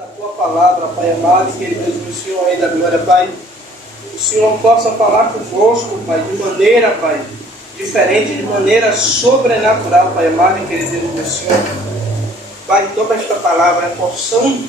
da tua palavra, Pai amado, que Deus, o Senhor, Rei da Glória, Pai, o Senhor possa falar conosco, Pai, de maneira, Pai, diferente, de maneira sobrenatural, Pai amado, que Deus, o Senhor, Pai, toma esta palavra, a porção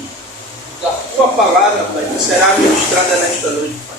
da tua palavra, Pai, que será ministrada nesta noite, Pai.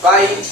Pai,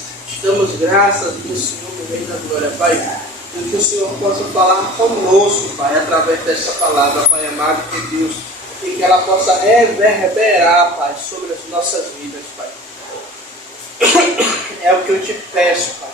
damos graças ao Senhor, Rei da Glória, Pai, e que o Senhor possa falar conosco, Pai, através desta palavra, Pai amado, que Deus, e que ela possa reverberar, Pai, sobre as nossas vidas, Pai. É o que eu te peço, Pai.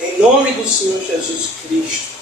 Em nome do Senhor Jesus Cristo.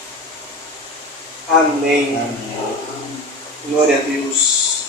Amém. Amém. Glória a Deus.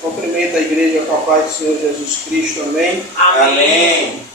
Cumprimento a igreja com a paz do Senhor Jesus Cristo. Amém. Amém.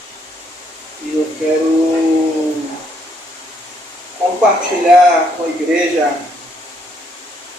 E eu quero compartilhar com a igreja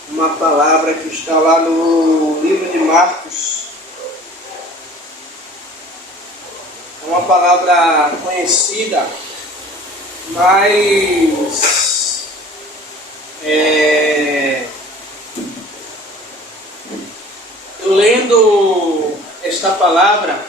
uma palavra que está lá no livro de Marcos. É uma palavra conhecida, mas eu lendo esta palavra,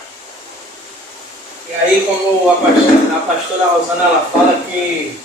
e aí como a pastora Rosana ela fala que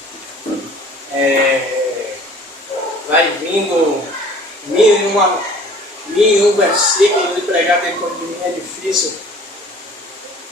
vai vindo mil e um versículos de pregar dentro de mim é difícil,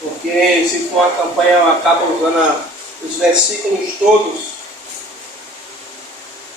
porque se for uma campanha eu acabo usando os versículos todos,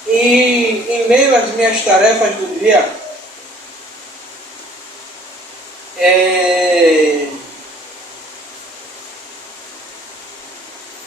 e em meio às minhas tarefas do dia,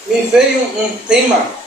me veio um tema,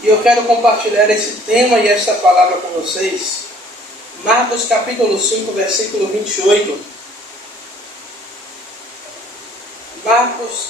e eu quero compartilhar esse tema e essa palavra com vocês. Marcos capítulo 5, versículo 28. Marcos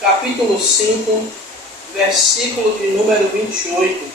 capítulo 5, versículo de número 28.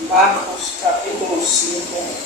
Marcos capítulo 5,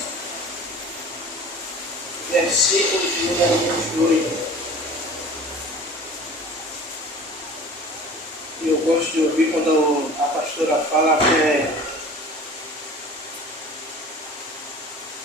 versículo de número 28. E eu gosto de ouvir quando a pastora fala que é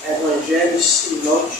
evangelhos sinóticos.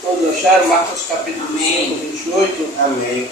Todos acharam? Marcos capítulo 5, 28? Amém.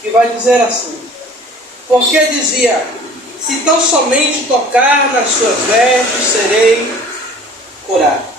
Que vai dizer assim: porque dizia, se tão somente tocar nas suas vestes, serei curado.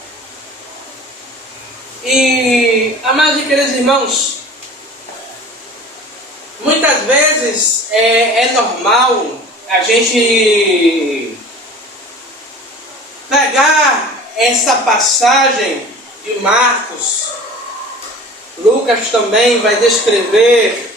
E, amados e queridos irmãos, muitas vezes é normal a gente pegar essa passagem de Marcos. Lucas também vai descrever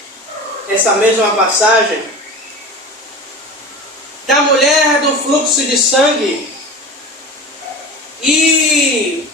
essa mesma passagem da mulher do fluxo de sangue, e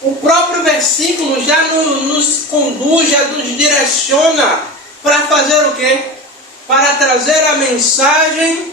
o próprio versículo já nos conduz, já nos direciona para fazer o quê? Para trazer a mensagem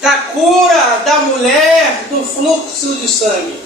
da cura da mulher do fluxo de sangue.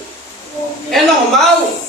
É normal,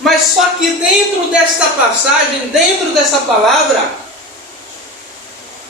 mas só que dentro desta passagem, dentro dessa palavra,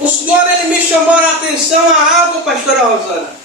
o Senhor ele me chamou a atenção a algo, pastora Rosana,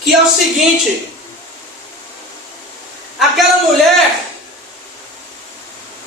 que é o seguinte: aquela mulher,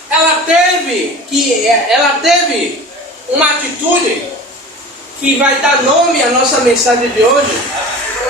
ela teve uma atitude que vai dar nome à nossa mensagem de hoje.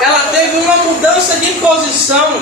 Ela teve uma mudança de posição.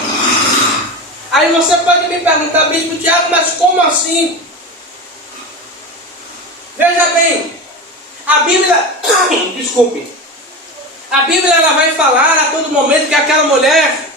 Aí você pode me perguntar, Bispo Tiago, mas como assim? Veja bem, a Bíblia, desculpe, a Bíblia ela vai falar a todo momento que aquela mulher,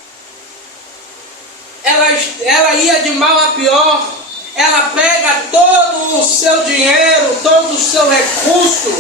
ela ia de mal a pior. Ela pega todo o seu dinheiro, todo o seu recurso,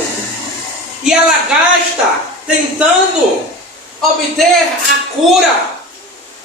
e ela gasta tentando obter a cura.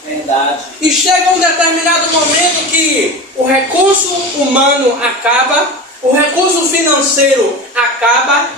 Verdade. E chega um determinado momento que o recurso humano acaba, o recurso financeiro acaba,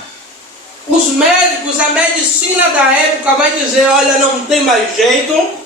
os médicos, a medicina da época vai dizer, olha, não tem mais jeito.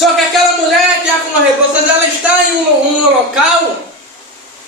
Só que aquela mulher, Diácono Rebouças, ela está em um local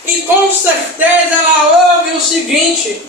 e com certeza ela ouve o seguinte: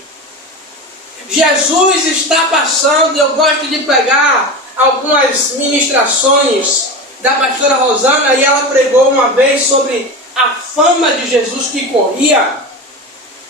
Jesus está passando. Eu gosto de pegar algumas ministrações da pastora Rosana, e ela pregou uma vez sobre a fama de Jesus que corria,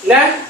né?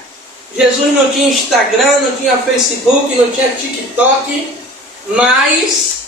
Jesus não tinha Instagram, não tinha Facebook, não tinha TikTok, mas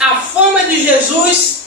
a fama de Jesus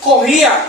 corria.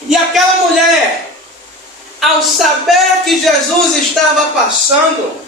E aquela mulher, ao saber que Jesus estava passando,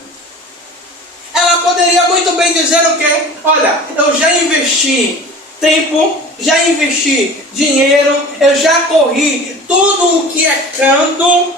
ela poderia muito bem dizer o quê? Olha, eu já investi tempo, já investi dinheiro, eu já corri tudo o que é canto,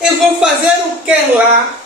eu vou fazer o que lá?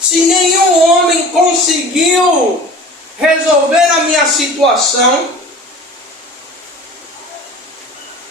Se nenhum homem conseguiu resolver a minha situação,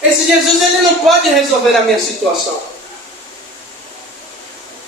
esse Jesus, ele não pode resolver a minha situação.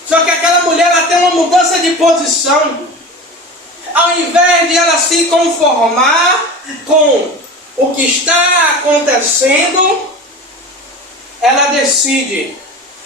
Só que aquela mulher, ela tem uma mudança de posição. Ao invés de ela se conformar com o que está acontecendo, ela decide.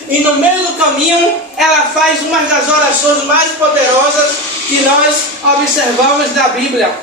E no meio do caminho, ela faz uma das orações mais poderosas que nós observamos na Bíblia.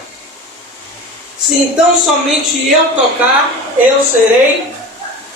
Se então somente eu tocar, eu serei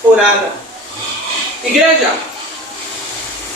curada. Igreja,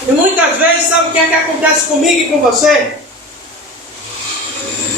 e muitas vezes, sabe o que é que acontece comigo e com você?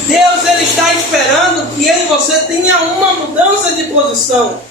Deus, ele está esperando que eu e você tenha uma mudança de posição.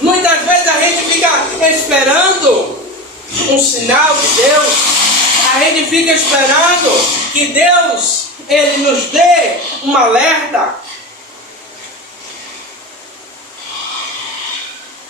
Muitas vezes a gente fica esperando um sinal de Deus. A gente fica esperando que Deus, ele nos dê um alerta.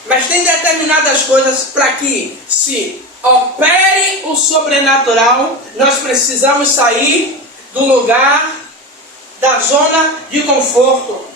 Mas tem determinadas coisas para que se opere o sobrenatural, nós precisamos sair do lugar, da zona de conforto.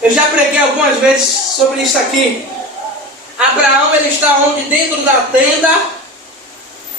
Eu já preguei algumas vezes sobre isso aqui. Abraão, ele está onde? Dentro da tenda.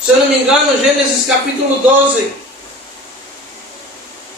Se eu não me engano, Gênesis capítulo 12.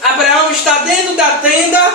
Abraão está dentro da tenda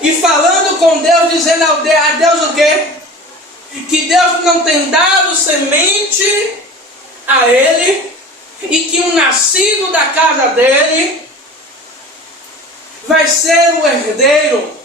e falando com Deus, dizendo a Deus o quê? Que Deus não tem dado semente a ele, e que o nascido da casa dele vai ser o herdeiro.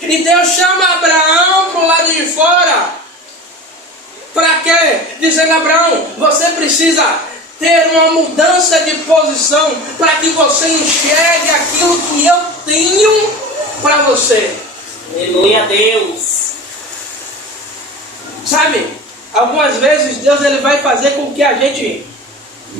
E Deus chama Abraão para o lado de fora. Para quê? Dizendo: Abraão, você precisa ter uma mudança de posição para que você enxergue aquilo que eu tenho para você. Aleluia a Deus. Sabe, algumas vezes Deus, ele vai fazer com que a gente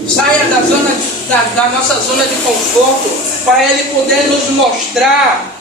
saia da nossa zona de conforto, para Ele poder nos mostrar,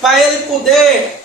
para Ele poder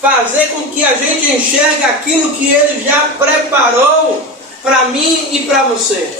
fazer com que a gente enxergue aquilo que Ele já preparou para mim e para você.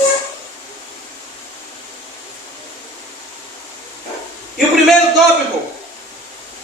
E o primeiro tópico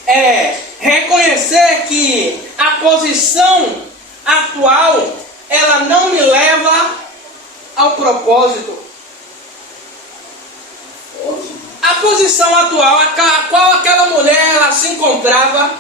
é reconhecer que a posição atual, ela não me leva ao propósito. A posição atual, a qual aquela mulher ela se encontrava,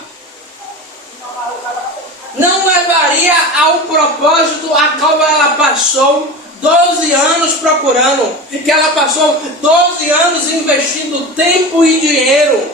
não levaria ao propósito a qual ela passou 12 anos procurando, que ela passou 12 anos investindo tempo e dinheiro,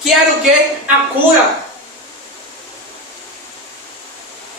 que era o quê? A cura.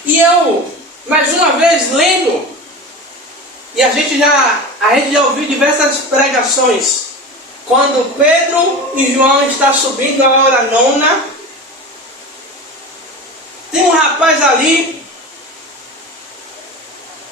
E eu, mais uma vez, lendo, e a gente já ouviu diversas pregações, quando Pedro e João estão subindo a hora nona, tem um rapaz ali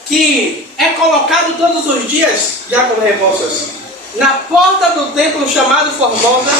que é colocado todos os dias, Diácono Rebouças, na porta do templo chamado Formosa.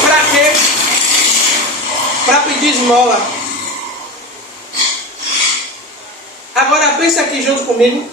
Para quê? Para pedir esmola. Agora pensa aqui junto comigo.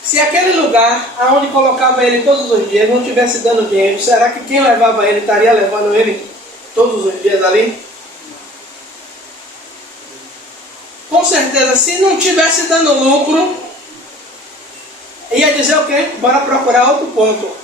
Se aquele lugar aonde colocava ele todos os dias não estivesse dando dinheiro, será que quem levava ele estaria levando ele todos os dias ali? Com certeza, se não estivesse dando lucro, ia dizer o quê? Bora procurar outro ponto.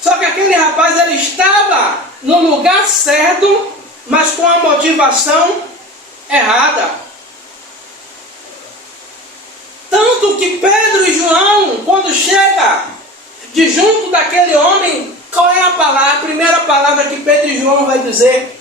Só que aquele rapaz, ele estava no lugar certo, mas com a motivação errada. Tanto que Pedro e João, quando chega de junto daquele homem, qual é a palavra? A primeira palavra que Pedro e João vai dizer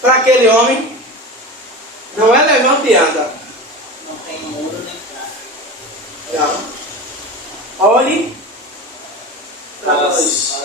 para aquele homem? Não é levanta e anda. Não tem muro nem prato. Não. Olhe para nós.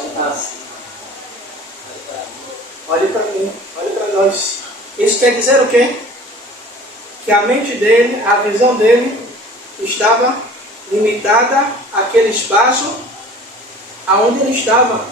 Olhe para mim. Olhe para nós. Isso quer dizer o quê? Que a mente dele, a visão dele, estava limitada àquele espaço aonde ele estava.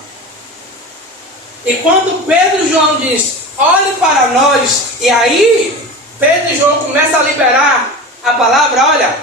E quando Pedro e João diz, olhe para nós, e aí Pedro e João começam a liberar a palavra, olha,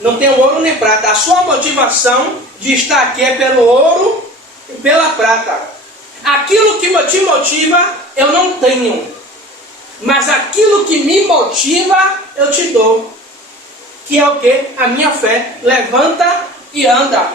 não tem ouro nem prata. A sua motivação de estar aqui é pelo ouro e pela prata. Aquilo que te motiva, eu não tenho. Mas aquilo que me motiva, eu te dou. Que é o que? A minha fé. Levanta e anda.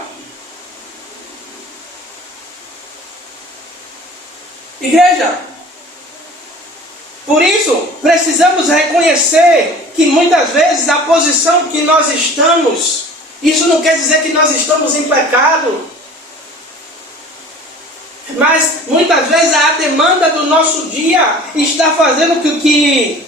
Igreja, por isso precisamos reconhecer que muitas vezes a posição que nós estamos, isso não quer dizer que nós estamos em pecado, mas muitas vezes a demanda do nosso dia está fazendo com que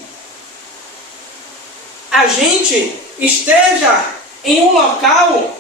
a gente esteja em um local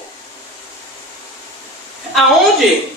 aonde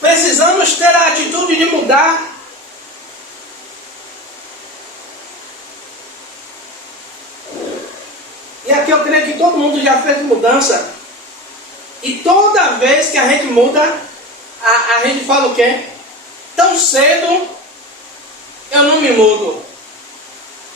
precisamos ter a atitude de mudar. E aqui eu creio que todo mundo já fez mudança. E toda vez que a gente muda, a gente fala o quê? Tão cedo eu não me mudo.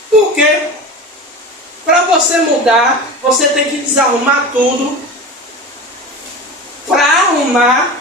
Por quê? Para você mudar, você tem que desarrumar tudo. Para arrumar,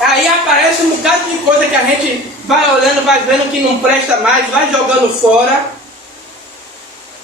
aí aparece um bocado de coisa que a gente vai olhando, vai vendo que não presta mais, vai jogando fora.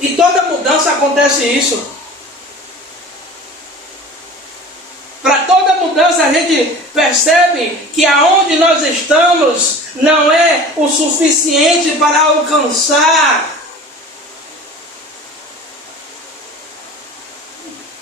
E toda mudança acontece isso. Para toda mudança a gente percebe que aonde nós estamos não é o suficiente para alcançar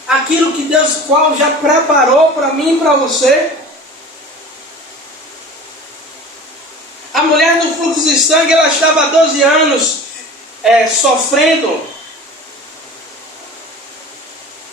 aquilo que Deus qual já preparou para mim e para você. A mulher do fluxo de sangue, ela estava há 12 anos sofrendo,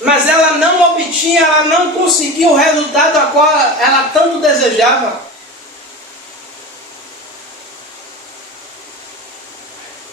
mas ela não obtinha, ela não conseguia o resultado a qual ela tanto desejava.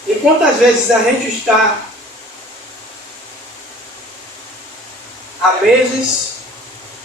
E quantas vezes a gente está há meses,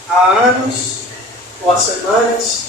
há anos, ou há semanas,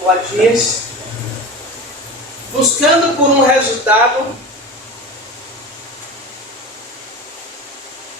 ou há dias, buscando por um resultado,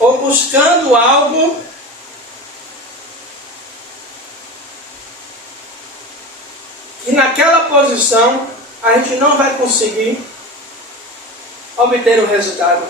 ou buscando algo que naquela posição a gente não vai conseguir obter o resultado.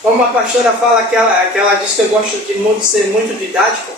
Como a pastora fala, que ela diz que eu gosto de ser muito didático.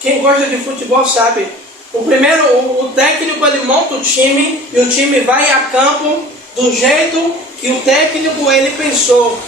Quem gosta de futebol sabe. O técnico, ele monta o time e o time vai a campo do jeito que o técnico ele pensou.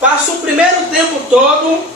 Passa o primeiro tempo todo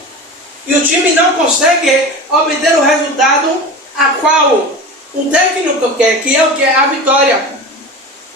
e o time não consegue obter o resultado a qual o técnico quer, que é o que é a vitória.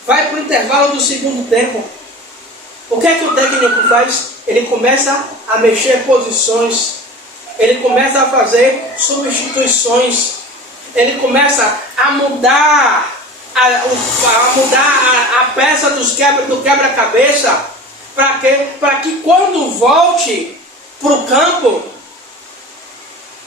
Vai para o intervalo do segundo tempo. O que é que o técnico faz? Ele começa a mexer posições, ele começa a fazer substituições, ele começa a mudar a peça do quebra-cabeça, para quê? Para que quando volte para o campo,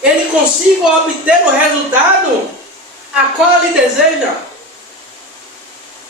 ele consiga obter o resultado a qual ele deseja.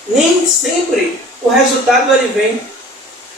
Nem sempre o resultado ele vem,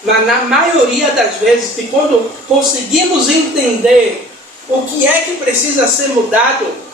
mas na maioria das vezes, que quando conseguimos entender o que é que precisa ser mudado,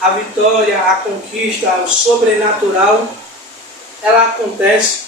a vitória, a conquista, o sobrenatural, ela acontece.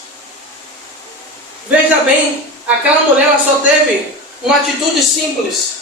Veja bem, aquela mulher ela só teve uma atitude simples.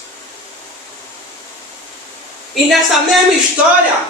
E nessa mesma história,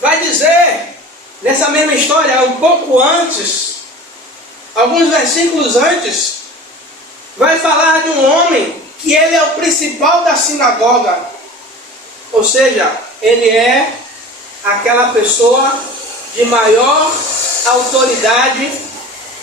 vai dizer, nessa mesma história, um pouco antes, alguns versículos antes, vai falar de um homem que ele é o principal da sinagoga. Ou seja, ele é aquela pessoa de maior autoridade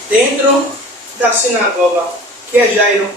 dentro da sinagoga, que é Jairo.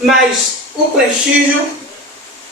Mas o prestígio,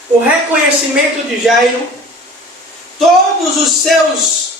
o reconhecimento de Jairo, todos os seus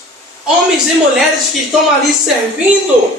homens e mulheres que estão ali servindo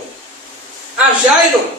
a Jairo,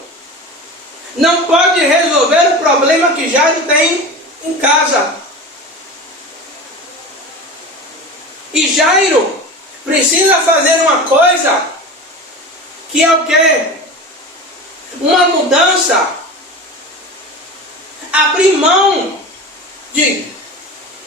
não pode resolver o problema que Jairo tem em casa. E Jairo precisa fazer uma coisa, que é o quê? Uma mudança. Abrir mão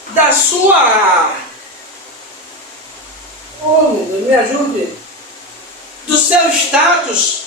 da sua... Oh, meu Deus, me ajude. Do seu status.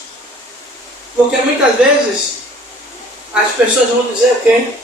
Porque muitas vezes as pessoas vão dizer o quê?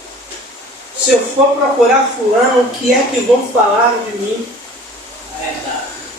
Se eu for procurar fulano, o que é que vão falar de mim?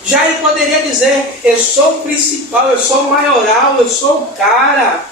Jairo poderia dizer, eu sou o principal, eu sou o maioral, eu sou o cara.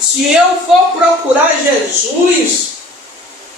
Se eu for procurar Jesus,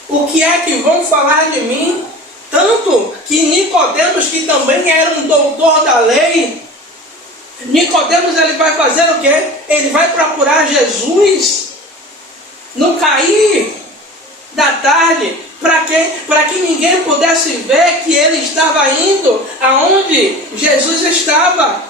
o que é que vão falar de mim? Tanto que Nicodemos, que também era um doutor da lei, Nicodemos ele vai fazer o quê? Ele vai procurar Jesus no cair da tarde. Para quê? Para que ninguém pudesse ver que ele estava indo aonde Jesus estava.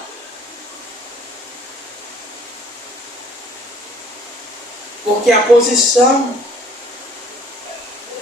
Porque a posição,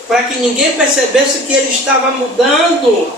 para que ninguém percebesse que ele estava mudando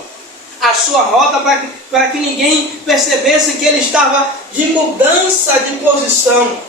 a sua rota, para que ninguém percebesse que ele estava de mudança de posição.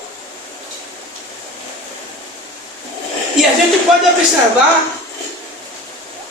E a gente pode observar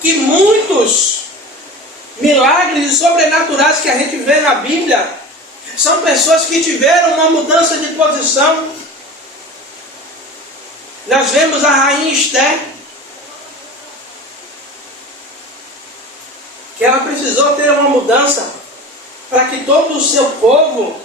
que muitos milagres sobrenaturais que a gente vê na Bíblia são pessoas que tiveram uma mudança de posição. Nós vemos a rainha Esther, que ela precisou ter uma mudança para que todo o seu povo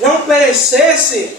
não perecesse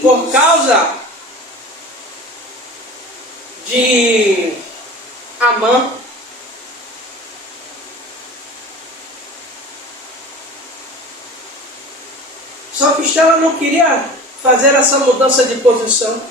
por causa de Amã. Só que Esther não queria fazer essa mudança de posição.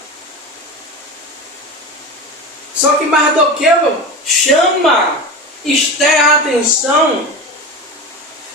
Só que Mardoqueu chama Esther a atenção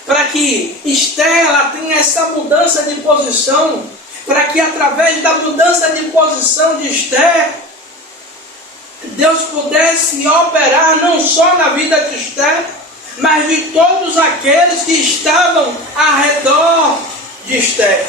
para que Esther ela tenha essa mudança de posição, para que através da mudança de posição de Esther, Deus pudesse operar não só na vida de Esther, mas de todos aqueles que estavam ao redor de Esther.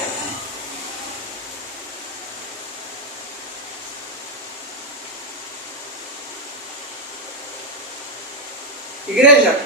Igreja,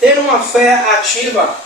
ter uma fé ativa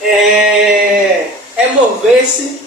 é mover-se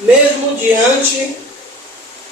mesmo diante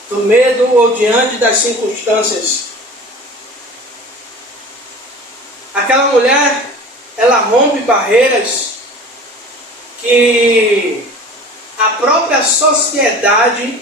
do medo ou diante das circunstâncias. Aquela mulher, ela rompe barreiras que a própria sociedade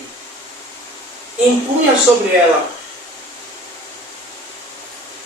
impunha sobre ela.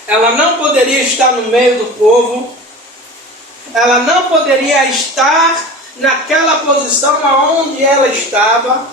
Ela não poderia estar no meio do povo, ela não poderia estar naquela posição onde ela estava,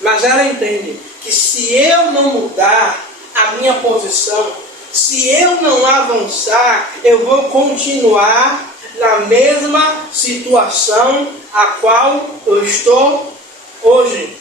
mas ela entende que se eu não mudar a minha posição, se eu não avançar, eu vou continuar na mesma situação a qual eu estou hoje.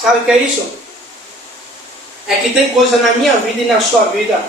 Sabe o que é isso? É que tem coisa na minha vida e na sua vida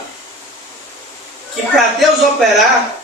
que para Deus operar,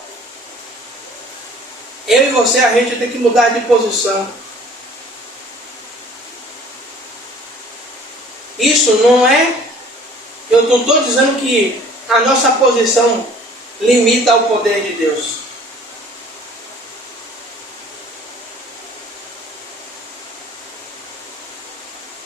eu e você, a gente tem que mudar de posição. Isso não é, eu não estou dizendo que a nossa posição limita o poder de Deus.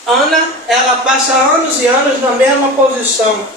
Ana, ela passa anos e anos na mesma posição,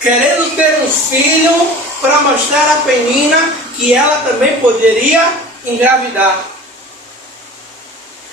querendo ter um filho para mostrar a Penina que ela também poderia engravidar.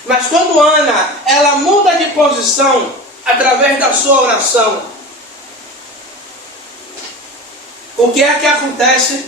Mas quando Ana, ela muda de posição através da sua oração, o que é que acontece?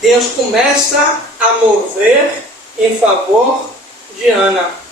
Deus começa a mover em favor de Ana.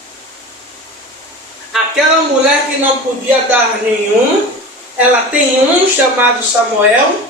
Aquela mulher que não podia dar nenhum, ela tem um chamado Samuel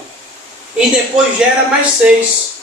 e depois gera mais 6.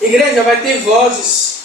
Igreja, vai ter vozes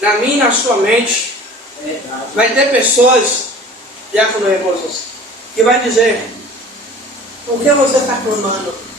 na minha e na sua mente. Vai ter pessoas, diácono Rebouças, que vai dizer: por que você está clamando?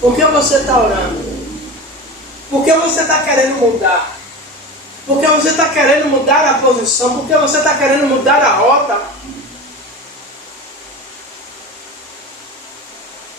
Por que você está orando? Por que você está querendo mudar? Por que você está querendo mudar a posição? Por que você está querendo mudar a rota?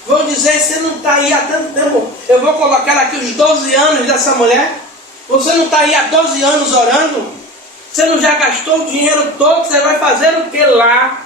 Vou dizer, você não está aí há tanto tempo. Eu vou colocar aqui os 12 anos dessa mulher. Você não está aí há 12 anos orando? Você não já gastou o dinheiro todo? Você vai fazer o que lá?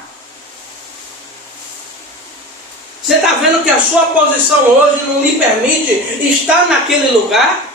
Você está vendo que a sua posição hoje não lhe permite estar naquele lugar?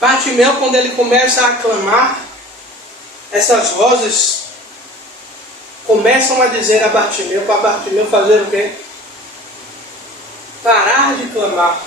Bartimeu, quando ele começa a clamar, essas vozes começam a dizer a Bartimeu, para Bartimeu fazer o quê? Parar de clamar.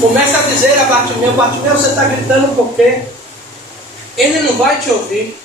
Começa a dizer a Bartimeu: Bartimeu, você está gritando por quê? Ele não vai te ouvir.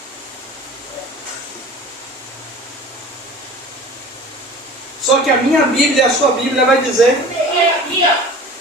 Só que a minha Bíblia e a sua Bíblia vai dizer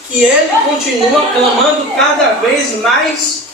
que ele continua clamando cada vez mais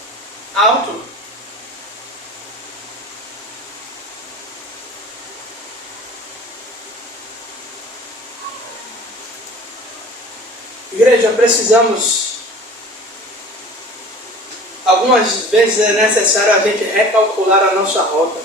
alto. Igreja, precisamos, algumas vezes é necessário a gente recalcular a nossa rota.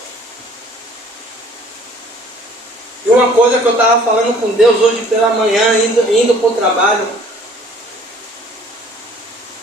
E uma coisa que eu estava falando com Deus hoje pela manhã, indo para o trabalho,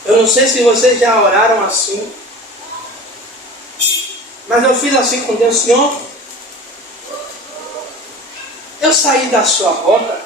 eu não sei se vocês já oraram assim, mas eu fiz assim com Deus: Senhor, eu saí da sua rota,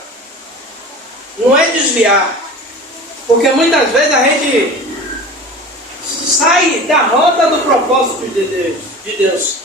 não é desviar, porque muitas vezes a gente sai da rota do propósito de Deus.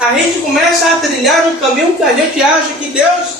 A gente começa a trilhar um caminho que a gente acha que Deus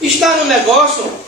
está no negócio.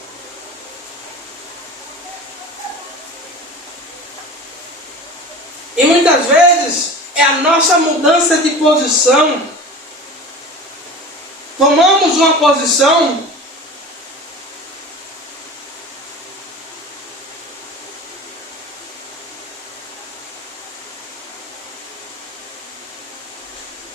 E muitas vezes é a nossa mudança de posição. Tomamos uma posição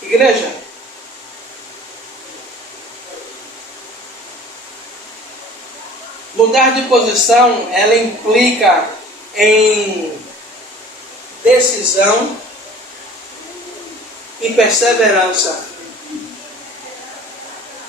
igreja, mudar de posição, ela implica em decisão e perseverança.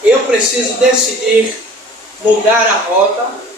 Eu preciso decidir mudar a rota,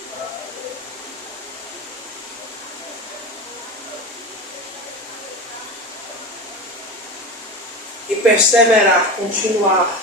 e perseverar, continuar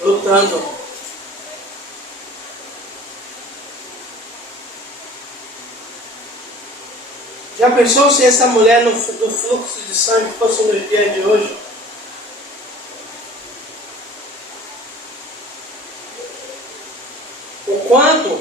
lutando. Já pensou se essa mulher no fluxo de sangue fosse nos dias de hoje? O quanto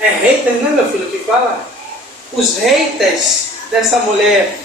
é haters, né, meu filho, que fala? Os haters dessa mulher,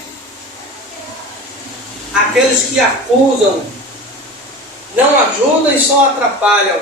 aqueles que acusam, não ajudam e só atrapalham.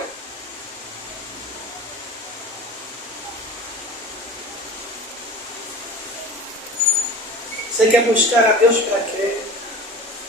Você quer buscar a Deus para quê?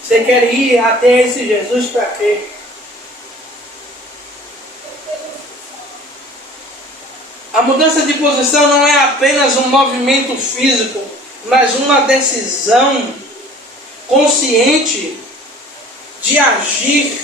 Você quer ir até esse Jesus para quê? A mudança de posição não é apenas um movimento físico, mas uma decisão consciente de agir.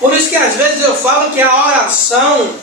Por isso que às vezes eu falo que a oração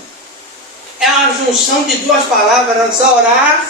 é a junção de duas palavras, orar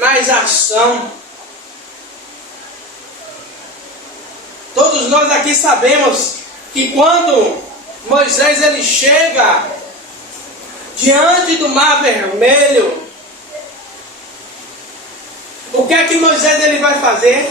mais ação. Todos nós aqui sabemos que quando Moisés ele chega diante do Mar Vermelho, o que é que Moisés ele vai fazer?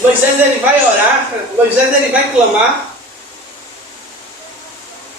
Moisés ele vai orar, Moisés ele vai clamar.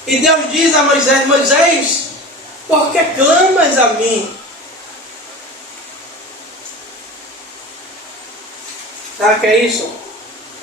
E Deus diz a Moisés: Moisés, por que clamas a mim? Sabe o que é isso?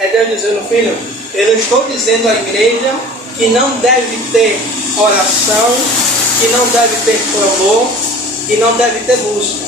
É Deus dizendo: filho, eu estou dizendo à igreja que não deve ter oração, que não deve ter clamor, que não deve ter busca.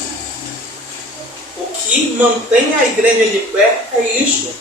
O que mantém a igreja de pé é isso: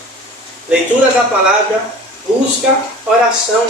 leitura da palavra, busca, oração.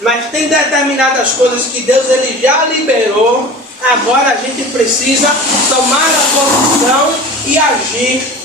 Mas tem determinadas coisas que Deus ele já liberou. Agora a gente precisa tomar a posição e agir.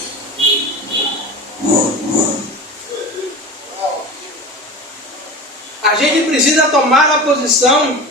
A gente precisa tomar a posição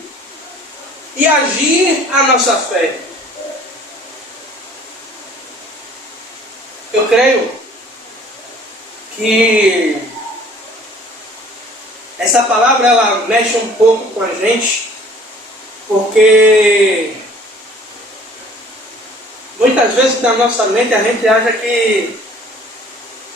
e agir a nossa fé. Eu creio que essa palavra ela mexe um pouco com a gente, porque muitas vezes na nossa mente a gente acha que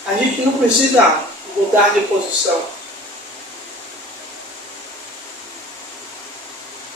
a gente não precisa mudar de posição.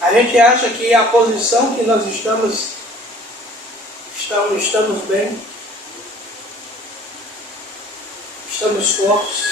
A gente acha que a posição que nós estamos bem, estamos fortes.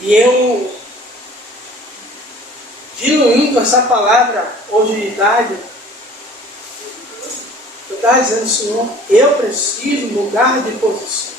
E eu, diluindo essa palavra hoje de tarde, eu estava dizendo: Senhor, eu preciso mudar de posição.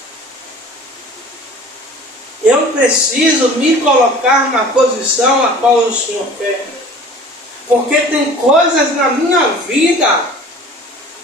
Eu preciso me colocar na posição a qual o Senhor quer. Porque tem coisas na minha vida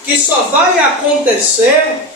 que só vai acontecer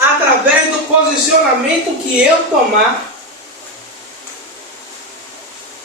através do posicionamento que eu tomar.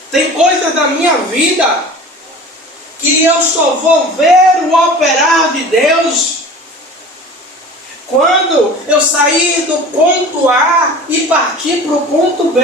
Tem coisas da minha vida que eu só vou ver o operar de Deus quando eu sair do ponto A e partir para o ponto B.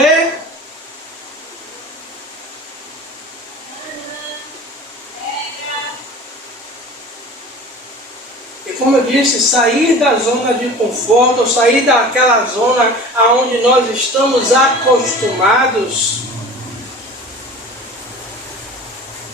E como eu disse, sair da zona de conforto, sair daquela zona aonde nós estamos acostumados,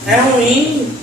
é ruim,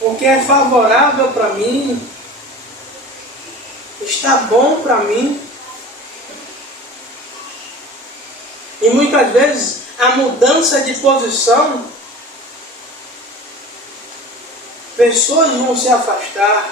porque é favorável para mim, está bom para mim. E muitas vezes a mudança de posição, pessoas vão se afastar,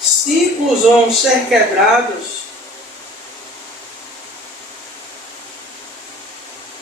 ciclos vão ser quebrados,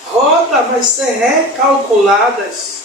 rotas vão ser recalculadas,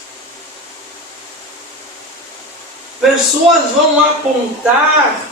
pessoas vão apontar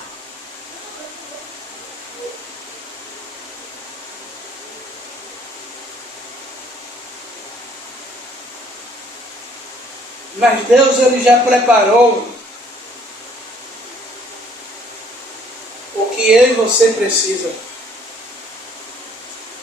mas Deus ele já preparou o que eu e você precisa.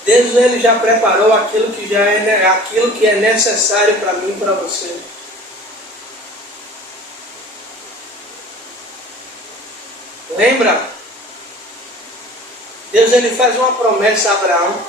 Deus ele já preparou aquilo que é necessário para mim e para você. Lembra? Deus ele faz uma promessa a Abraão.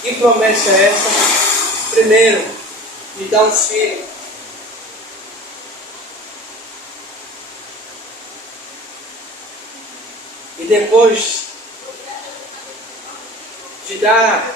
Que promessa é essa? Primeiro, me dá um filho. E depois de dar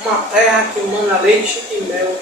uma terra que emana leite e mel.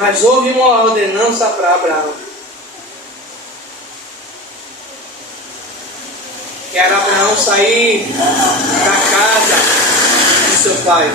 Mas houve uma ordenança para Abraão. Que era Abraão sair da casa de seu pai.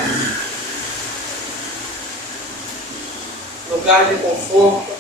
Lugar de conforto.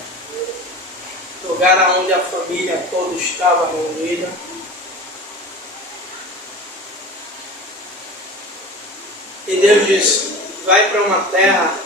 Lugar onde a família toda estava reunida. E Deus disse, vai para uma terra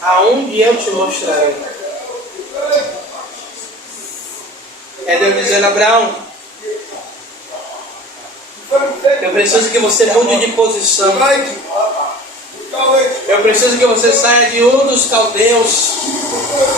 aonde eu te mostrarei. É Deus dizendo, Abraão, eu preciso que você mude de posição. Eu preciso que você saia de Ur dos Caldeus.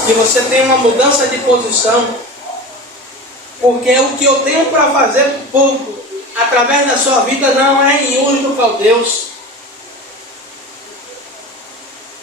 Que você tenha uma mudança de posição. Porque o que eu tenho para fazer através da sua vida não é em Ur dos Caldeus.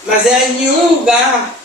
Mas é em um lugar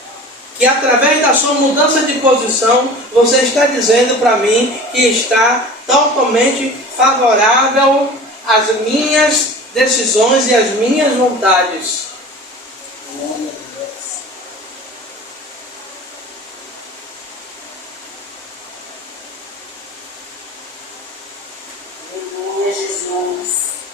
que através da sua mudança de posição, você está dizendo para mim que está totalmente favorável às minhas decisões e às minhas vontades.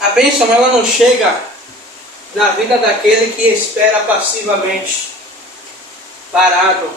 A bênção, ela não chega na vida daquele que espera passivamente, parado,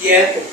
quieto.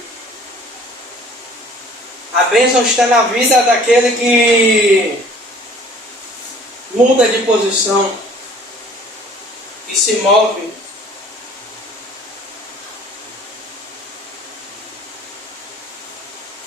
A bênção está na vida daquele que muda de posição, que se move.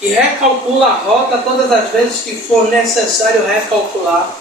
Que recalcula a rota todas as vezes que for necessário recalcular.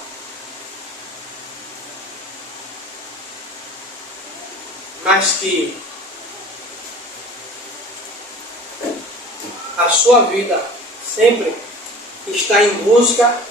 Mas que a sua vida sempre está em busca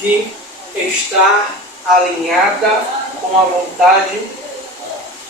de estar alinhada com a vontade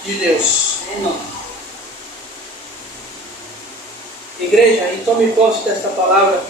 de Deus. Igreja, e tome posse desta palavra.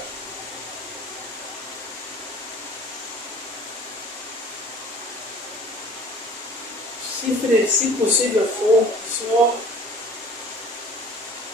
Se possível for, Senhor,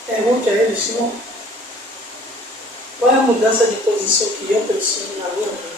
pergunte a Ele, Senhor, qual é a mudança de posição que eu preciso na minha vida?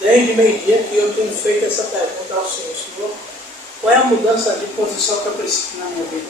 Desde meio-dia que eu tenho feito essa pergunta ao Senhor, Senhor, qual é a mudança de posição que eu preciso na minha vida?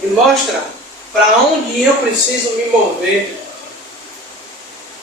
Me mostra para onde eu preciso me mover.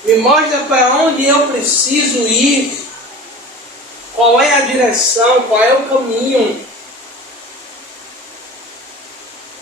Me mostra para onde eu preciso ir. Qual é a direção, qual é o caminho.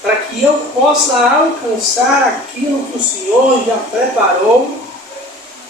Para que eu possa alcançar aquilo que o Senhor já preparou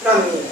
para mim.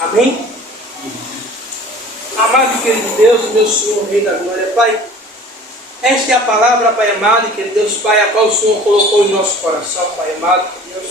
Amém? Amado e querido Deus, meu Senhor, Rei da Glória, Pai. Esta é a palavra, Pai amado e querido Deus, Pai, a qual o Senhor colocou em nosso coração, Pai amado, Deus.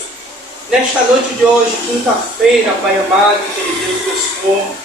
Nesta noite de hoje, quinta-feira, Pai amado e querido Deus, meu Senhor.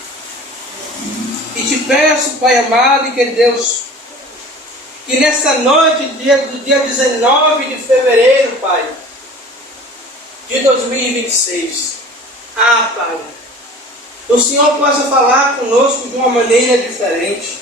E te peço, Pai amado e querido Deus, que nessa noite, do dia 19 de fevereiro, Pai, de 2026, Pai, o Senhor possa falar conosco de uma maneira diferente.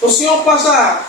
O Senhor possa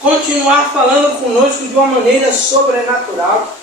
continuar falando conosco de uma maneira sobrenatural.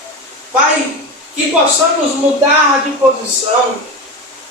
Pai, que possamos mudar de posição.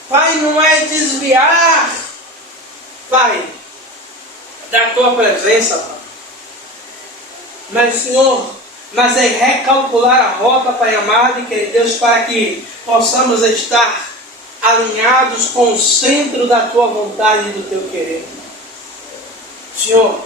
Pai, não é desviar, Pai, da Tua presença, Pai. Mas, Senhor, mas é recalcular a rota, Pai amado e querido Deus, para que possamos estar alinhados com o centro da Tua vontade e do Teu querer. Senhor,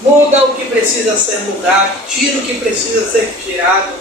muda o que precisa ser mudado, tira o que precisa ser tirado,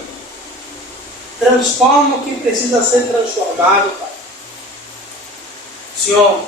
transforma o que precisa ser transformado, Pai. Senhor,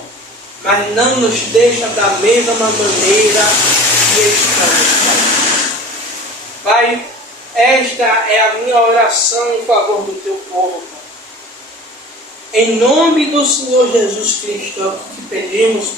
mas não nos deixa da mesma maneira que estamos, Pai. Pai, esta é a minha oração em favor do Teu povo, Pai. Em nome do Senhor Jesus Cristo, que pedimos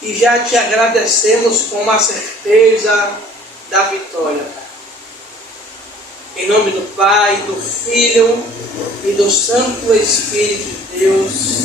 e já te agradecemos com a certeza da vitória. Em nome do Pai, do Filho e do Santo Espírito de Deus.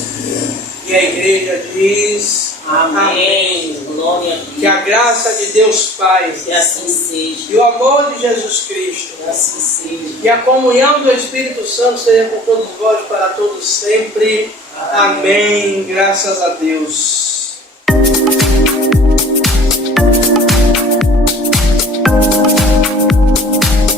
E a igreja diz: Amém. Glória a Deus. Que a graça de Deus Pai, Que assim seja. e o amor de Jesus Cristo, Que assim seja. e a comunhão do Espírito Santo seja com todos vós para todos sempre. Amém. Graças a Deus.